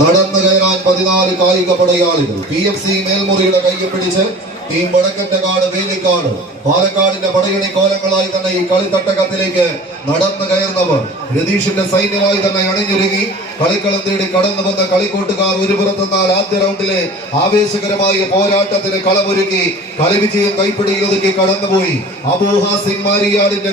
നടന്നു കയറാൻ 14 കായിക പടയാളികൾ. PFC മേൽമുറിയുടെ കയ്യിൽ പിടിച്ച് ടീം വടക്കറ്റക്കാട് വേലിക്കാട് പാലക്കാടിന്റെ പടയണി കോലങ്ങളായി തന്നെ ഈ കളിത്തട്ടകത്തിലേക്ക് നടന്നു കയറുന്നവർ രതീഷിന്റെ സൈന്യമായി തന്നെ അണിഞ്ഞൊരുങ്ങി കളിക്കളം തേടി കടന്നു വന്ന കളിക്കൂട്ടുകാർ ഒരു പുറത്തെന്നാൽ ആദ്യ റൗണ്ടിലെ ആവേശകരമായ പോരാട്ടത്തിന് കളമൊരുക്കി കളി വിജയം കൈപ്പിടിയിൽ ഒതുക്കി കടന്നുപോയി. അബൂഹാസിൻ മാരിയാടിന്റെ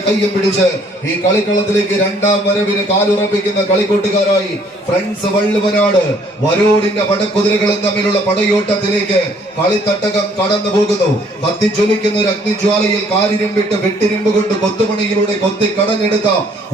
കയ്യും പിടിച്ച് ഈ കളിക്കളത്തിലേക്ക് രണ്ടാം വരവിന് കാലുറപ്പിക്കുന്ന കളിക്കൂട്ടുകാരായി ഫ്രണ്ട്സ് വള്ളുവനാട് വരോടിന്റെ പടക്കുതിരകളും തമ്മിലുള്ള പടയോട്ടത്തിലേക്ക് കളിത്തട്ടകം കടന്നു പോകുന്നു. കത്തിച്ചൊലിക്കുന്ന ഒരു അഗ്നിജ്വാലയിൽ കാരിരുമ്പിട്ട് വെട്ടിരുമ്പ് കൊണ്ട് കൊത്തുപണിയിലൂടെ കൊത്തി കടഞ്ഞെടുത്ത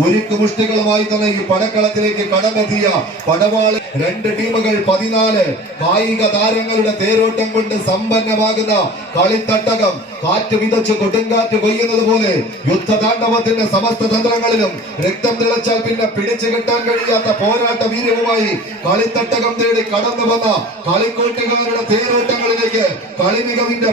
ഉരുക്കുമുഷ്ടികളുമായി തന്നെ ഈ പടക്കളത്തിലേക്ക് കടന്നെത്തിയ പടവാളി രണ്ട് ടീമുകൾ 14 കായിക താരങ്ങളുടെ തേരോട്ടം കൊണ്ട് സമ്പന്നമാകുന്ന കളിത്തട്ടകം കാറ്റ് വിതച്ച് കൊടുങ്കാറ്റ് കൊയ്യുന്നത് പോലെ യുദ്ധതാണ്ഡവത്തിന്റെ സമസ്ത തന്ത്രങ്ങളിലും രക്തം തിളച്ചാൽ പിന്നെ പിടിച്ചു കിട്ടാൻ കഴിയാത്ത പോരാട്ട വീര്യവുമായി കളിത്തട്ടകം തേടി കടന്നു വന്ന കളിക്കൂട്ടുകാരുടെ തേരോട്ടങ്ങളിലേക്ക് കളി മികവിന്റെ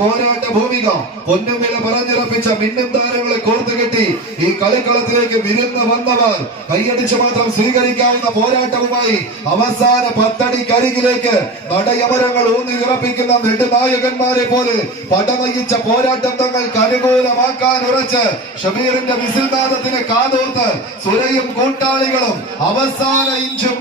പോരാട്ട ഭൂമിക പൊന്നും വില പറഞ്ഞുറപ്പിച്ച മിന്നും താരങ്ങളെ കോർത്തുകെട്ടി ഈ കളിക്കളത്തിലേക്ക് വിരുന്ന് വന്നവർ കൈയടിച്ച് മാത്രം സ്വീകരിക്കാവുന്ന പോരാട്ടവുമായി അവസാന 10 അടിക്കരികിലേക്ക് നടയമരങ്ങൾ ഊന്നി ഉറപ്പിക്കുന്ന നെടുനായകന്മാരെ പോലെ പടനയിച്ച പോരാട്ടം തങ്ങൾക്ക് അനുകൂലമാക്കാൻ ഉറച്ച് ഷമീറിന്റെ വിസിൽനാദത്തിന് കാതോർത്ത് സുരയും കൂട്ടാളികളും അവസാന ഇഞ്ചും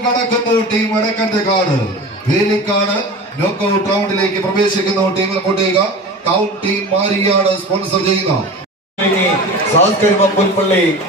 കടക്കുന്നു. ടീം വടക്കറ്റക്കാട് വേലിക്കാട് നോക്കൌട്ട് റൗണ്ടിലേക്ക് പ്രവേശിക്കുന്നു. ടീമിൽ കൊണ്ടുക ടൗൺ ടീം മാരിയാണ് സ്പോൺസർ ചെയ്യുന്ന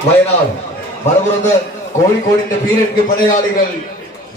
വയനാട് മറുപുറത്ത് കോഴിക്കോടിന്റെ പീരങ്കി പടയാളികൾ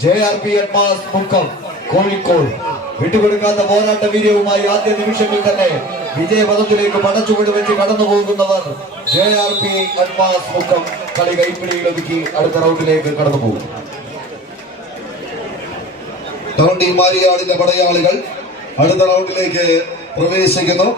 JRP അഡ്വാൻസ് മുക്കം കോഴിക്കോട് വിട്ടുകൊടുക്കാത്ത പോരാട്ട വീര്യവുമായി ആദ്യ നിമിഷങ്ങളിൽ തന്നെ വിജയപഥത്തിലേക്ക് പടച്ചുകൊണ്ട് വെച്ച് കടന്നു പോകുന്നവർ JRP അഡ്വാൻസ് മുക്കം കളി കൈപ്പിടിയിൽ ഒതുക്കി അടുത്ത റൗണ്ടിലേക്ക് കടന്നു പോകും. ടൗൺ ടീം മാരിയാടിന്റെ പടയാളികൾ അടുത്ത റൗണ്ടിലേക്ക് പ്രവേശിക്കുന്നു.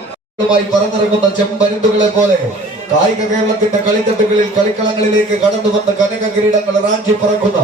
പറന്നിറങ്ങുന്ന ചെമ്പരുന്തുകളെ പോലെ കായിക കേരളത്തിന്റെ കളിത്തട്ടുകളിൽ കളിക്കളങ്ങളിലേക്ക് കടന്നു വന്ന കനക കിരീടങ്ങൾ റാഞ്ചി പറക്കുന്ന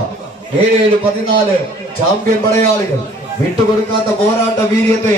7-14 ചാമ്പ്യൻ പടയാളികൾ വിട്ടുകൊടുക്കാത്ത പോരാട്ട വീര്യത്തെ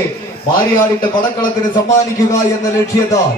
മാരിയാടിന്റെ പടക്കളത്തിന് സമ്മാനിക്കുക എന്ന ലക്ഷ്യത്താൽ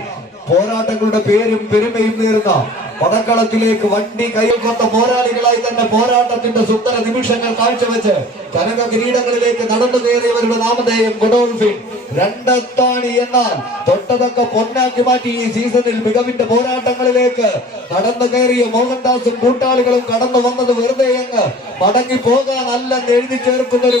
പോരാട്ടങ്ങളുടെ പേരും പെരുമയും നേരുന്ന പടക്കളത്തിലേക്ക് വണ്ടി കൈകൊത്ത പോരാളികളായി തന്നെ പോരാട്ടത്തിന്റെ സുന്ദര നിമിഷങ്ങൾ കാഴ്ചവെച്ച് കനക കിരീടങ്ങളിലേക്ക് നടന്നു കയറിയവരുടെ നാമധേയം ഗൊഡോൾഫിൻ രണ്ടത്താണി എന്നാൽ തൊട്ടതൊക്കെ പൊന്നാക്കി മാറ്റി ഈ സീസണിൽ മികവിന്റെ പോരാട്ടങ്ങളിലേക്ക് നടന്നു കയറിയ മോഹൻദാസും കൂട്ടാളികളും കടന്നു വന്നത് വെറുതെ അങ്ങ് മടങ്ങി പോകാൻ അല്ലെന്ന് എഴുതി ചേർക്കുന്ന ഒരു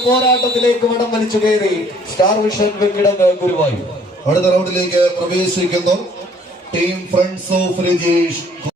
പോരാട്ടത്തിലേക്ക് വടം വലിച്ചു കയറി സ്റ്റാർ വിഷൻ വെങ്കിടങ്ങ് ഗുരുവായൂർ. അടുത്ത റൗണ്ടിലേക്ക് പ്രവേശിക്കുന്നു ടീം ഫ്രണ്ട്സ് ഓഫ് രജീഷ്.